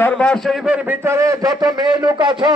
দরবার শরীফের ভিতরে যত মেয়ে লোক আছো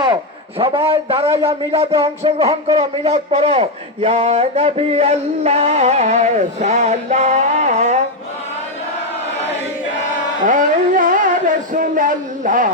সবাই দাঁড়াইয়া মিলাদে অংশগ্রহণ করো, মিলাদ পড়ো। ইয়া নবী আল্লাহ সালাম আলাইকা, ইয়া রাসূল আল্লাহ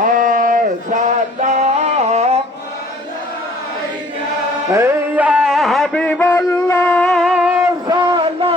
সালাম আলাইকা, ইয়া হাবিব আল্লাহ সালাম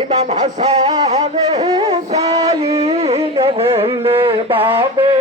ইমাম হাসান হুসাইন বললে বাবে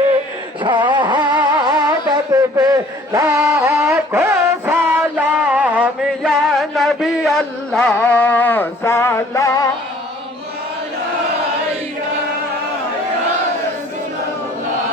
শাহাদাত পে লাখো সালাম ইয়া নবী আল্লাহ সালাম আলাইকা, ইয়া রাসূলুল্লাহ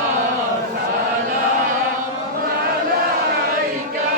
সালাম আলাইকা,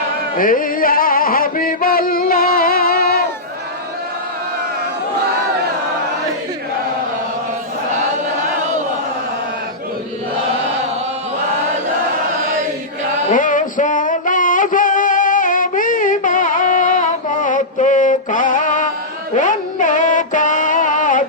ইয়া হাবিবাল্লাহ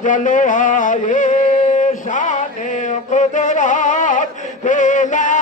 जलवाए शाने कुदरत पेला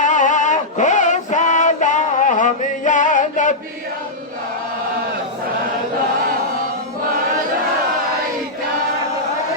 को सलाम या नबी अल्लाह सलाम अलैका,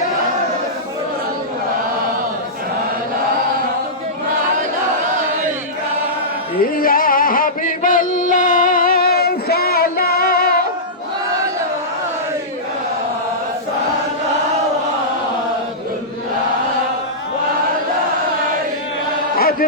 या रसूलल्लाह सलाम अलैका, या हबीब अल्लाह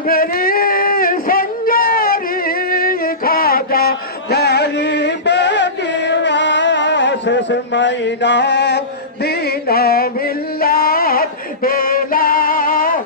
मेरी संजारी खाजा जारी बेनिवास सुमैना दीना मिल्लात बेला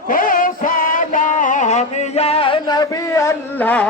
को सलाम या नबी अल्लाह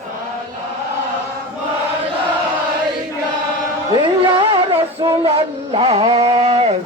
सलाम अलैका, या रसूल अल्लाह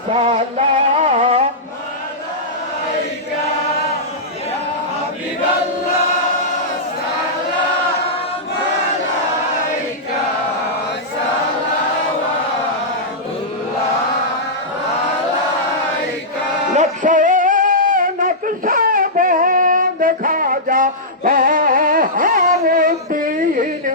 सलाम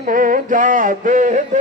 मुजाहिद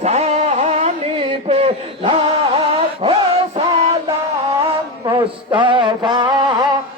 अल्फसानी पे लाखों सलाम मुस्तफा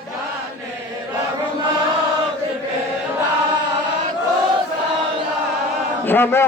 जाने रहमत पे लाखों सलाम शम्अ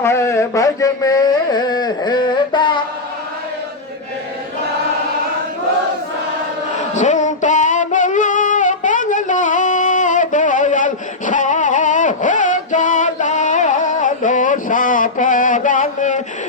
भज में हिदायत पे लाखों सलाम सुल्तानुल बंगला दयाल शाह परान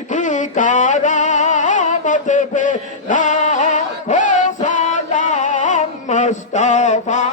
की करामत पे लाखों सलाम मुस्तफा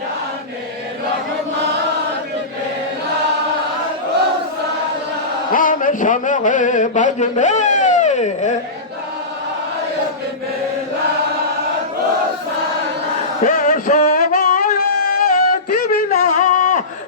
जाने रहमत पे लाखों सलाम हम शम्अ बज में हिदायत पे लाखों सलाम सोवाए की बिना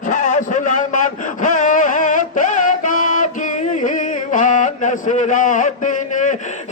शाह सुलेमान नसरुद्दीन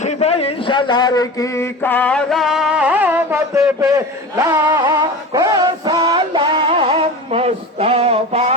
शिवैशलर की करामत पे लाखों सलाम मुस्तफा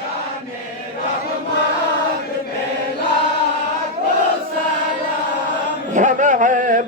जाने रहमत पे लाखों सलाम शम्अ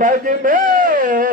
बज में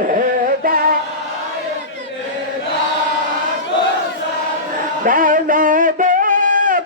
हिदायत पे लाखों सलाम डालो दो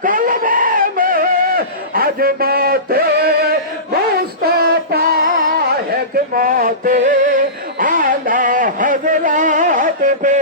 कलमे में अजमते मौते आला हजरात पे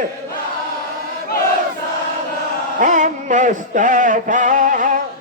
हम मुस्तफा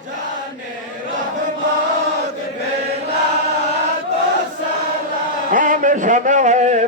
जाने रहमत पे लाखों सलाम हम शम्अ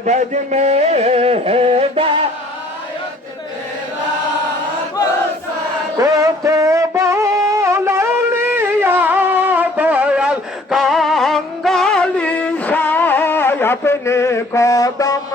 बज में हिदायत पे लाखों सलाम तो बोलो लिया दयाल कांगाली अपने कदम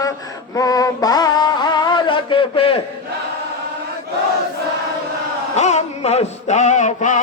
मुबारक पे हम मुस्तफा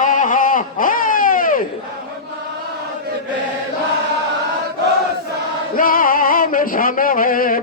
नाम शमे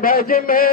बज में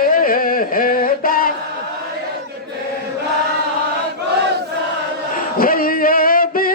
सैयदी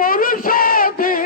मुर्शिदी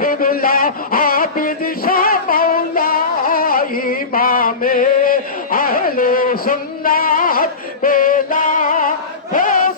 किबला आबिद शाह मौला इमामे अहले सुन्नत बेला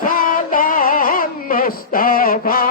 सलाम मुस्तफा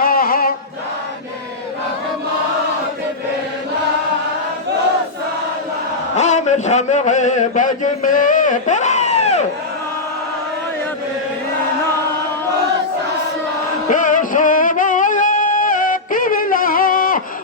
हम शमे बज में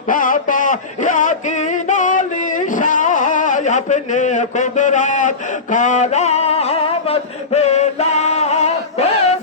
बाबा याकीन अली शाह अपने कुदरत करामत बेला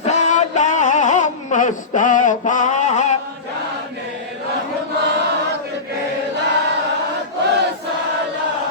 सलाम मुस्तफा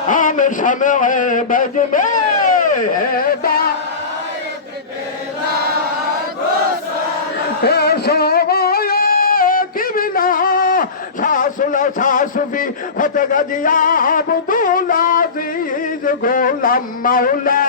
हम शमे बज में शासुफी फतेह गजिया अब्दुल अजीज गोलम मौला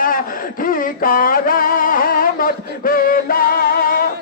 की करामत बेला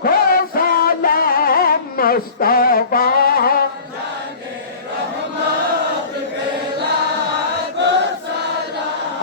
खो सलाम मुस्तफा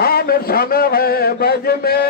हम शमे बज में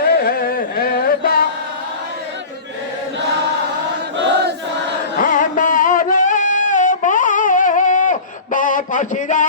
बापशिरा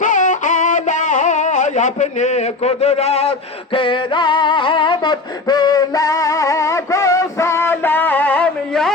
तो आला अपने कुदरत के रामत बेला को सलाम या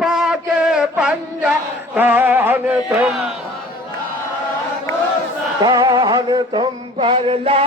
पाके पंजा कान तुम पर ला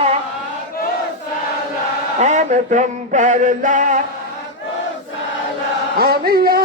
हम तुम पर ला हम या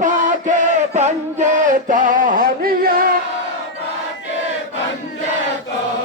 पाके पंजे तानिया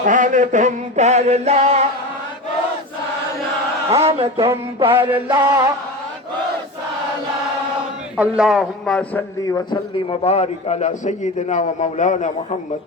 हम तुम पर ला हम तुम पर ला अल्लाहुम्मा सल्ली व सल्लिम व बारिक अला सय्यिदिना व मौलाना मुहम्मद।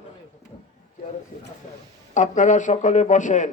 আপনারা সকলে বসেন।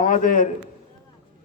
আমাদের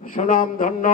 সুনামধন্য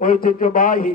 ঐতিহ্যবাহী